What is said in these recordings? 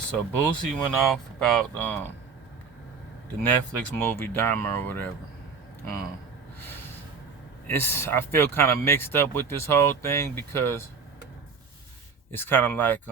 So Boosie went off about the Netflix movie Dahmer or whatever. Um, I feel kind of mixed up with this whole thing because it's kind of like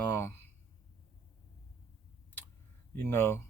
you know,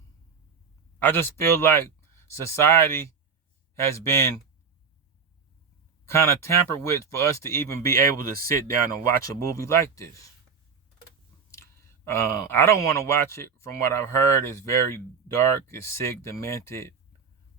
I just feel like society has been kind of tampered with for us to even be able to sit down and watch a movie like this. I don't want to watch it. From what I've heard, it's very dark, it's sick, demented,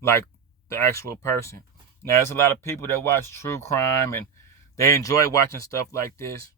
like the actual person. Now, there's a lot of people that watch true crime and they enjoy watching stuff like this.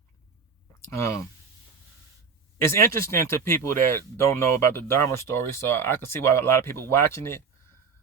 It's interesting to people that don't know about the Dahmer story, so I can see why a lot of people watching it.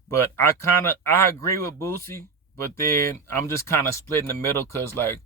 But I agree with Boosie, but then I'm just kind of split in the middle because, like,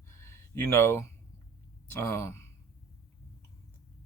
you know, um,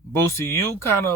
Boosie, you kind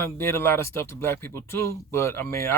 of did a lot of stuff to black people too. But I mean,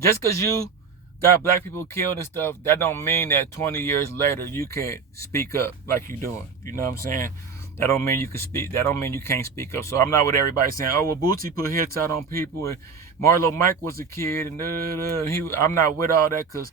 just because you got black people killed and stuff, that don't mean that 20 years later you can't speak up like you doing. You know what I'm saying? That don't mean you can speak. That don't mean you can't speak up. So I'm not with everybody saying, "Oh, well, Boosie put hits out on people and Marlo Mike was a kid and I'm not with all that because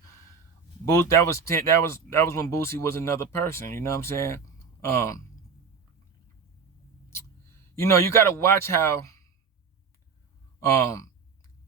that was when Boosie was another person. You know what I'm saying? Um, you got to watch how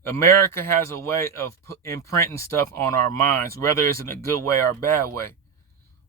America has a way of imprinting stuff on our minds, whether it's in a good way or a bad way.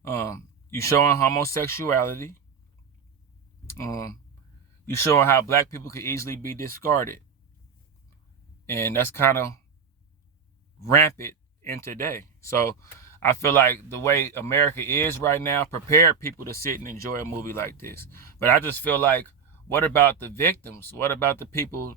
You showing homosexuality. You showing how black people could easily be discarded. And that's kind of rampant in today. So I feel like the way America is right now prepared people to sit and enjoy a movie like this. But I just feel like, what about the victims? What about the people?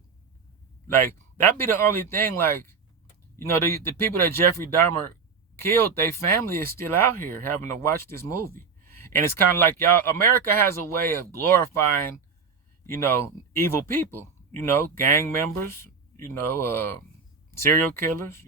Like, that'd be the only thing. Like, the people that Jeffrey Dahmer killed, their family is still out here having to watch this movie. And it's kind of like, America has a way of glorifying, evil people, gang members, serial killers,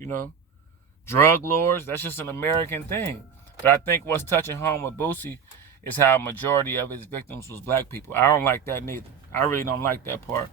drug lords. That's just an American thing. But I think what's touching home with Boosie is how a majority of his victims was black people. I don't like that neither. I really don't like that part.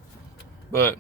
But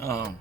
yeah,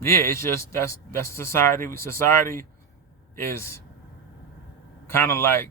it's just that's society. Society is kind of like,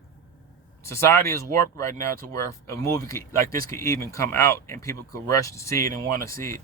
society is warped right now to where a movie like this could even come out and people could rush to see it and want to see it.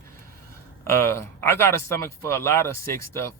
I got a stomach for a lot of sick stuff.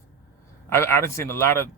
I done seen a lot of,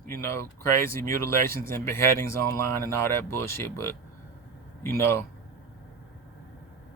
crazy mutilations and beheadings online and all that bullshit, but,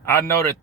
I know that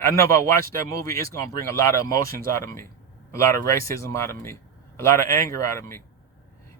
I know if I watch that movie, it's gonna bring a lot of emotions out of me, a lot of racism out of me, a lot of anger out of me.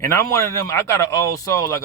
And I'm one of them, I got an old soul. Like,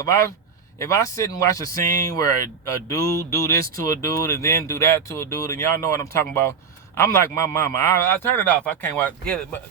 if I sit and watch a scene where a dude do this to a dude and then do that to a dude, and y'all know what I'm talking about, I'm like my mama. I turn it off. I can't watch it, but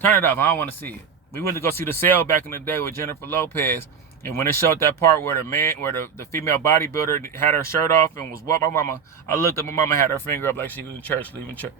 turn it off. I don't want to see it. We went to go see The Cell back in the day with Jennifer Lopez, and when it showed that part where the female bodybuilder had her shirt off and was walking, my mama, I looked at my mama, had her finger up like she was in church, leaving church.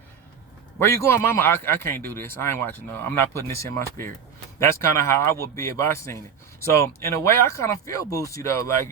Where you going, mama? I can't do this. I ain't watching no. I'm not putting this in my spirit. That's kind of how I would be if I seen it. So in a way, I kind of feel Boosie though. Like,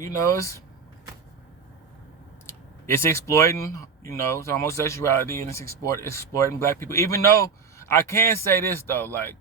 it's exploiting, homosexuality, and it's exploiting black people. Even though I can say this though, like,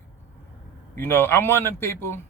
I'm one of them people.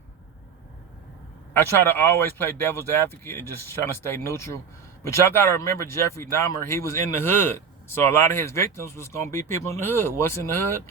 I try to always play devil's advocate and just trying to stay neutral. But y'all gotta remember, Jeffrey Dahmer, he was in the hood. So a lot of his victims was gonna be people in the hood. What's in the hood?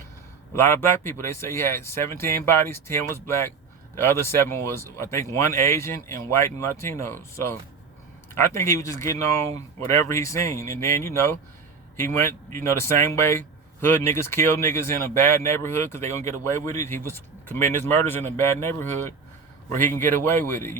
A lot of black people. They say he had 17 bodies, 10 was black. The other 7 was, I think, 1 Asian and white and Latinos. So I think he was just getting on whatever he seen. And then, he went, the same way hood niggas kill niggas in a bad neighborhood because they gonna get away with it. He was committing his murders in a bad neighborhood where he can get away with it.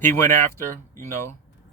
He went after,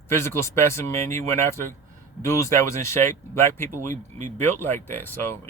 physical specimen. He went after dudes that was in shape. Black people, we built like that. So,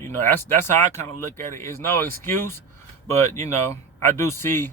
that's how I kind of look at it. It's no excuse, but, I do see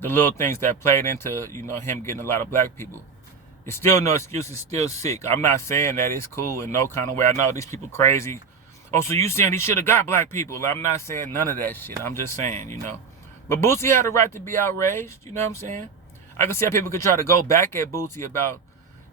the little things that played into, him getting a lot of black people. It's still no excuse. It's still sick. I'm not saying that it's cool in no kind of way. I know these people crazy. Oh, so you saying he should have got black people? I'm not saying none of that shit. I'm just saying, But Boosie had a right to be outraged. You know what I'm saying? I can see how people could try to go back at Boosie about,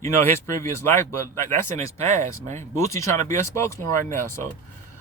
you know, his previous life, but like, that's in his past, man. Boosie trying to be a spokesman right now, so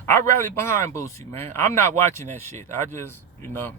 I rally behind Boosie, man. I'm not watching that shit. I just, you know,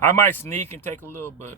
I might sneak and take a little, but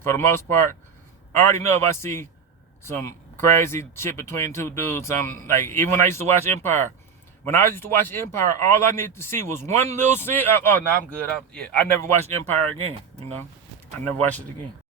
for the most part, I already know if I see some crazy shit between two dudes, I'm like, even when I used to watch Empire, when I used to watch Empire, all I needed to see was one little scene. Oh, no, I'm good. I never watched Empire again, you know. I never watched it again.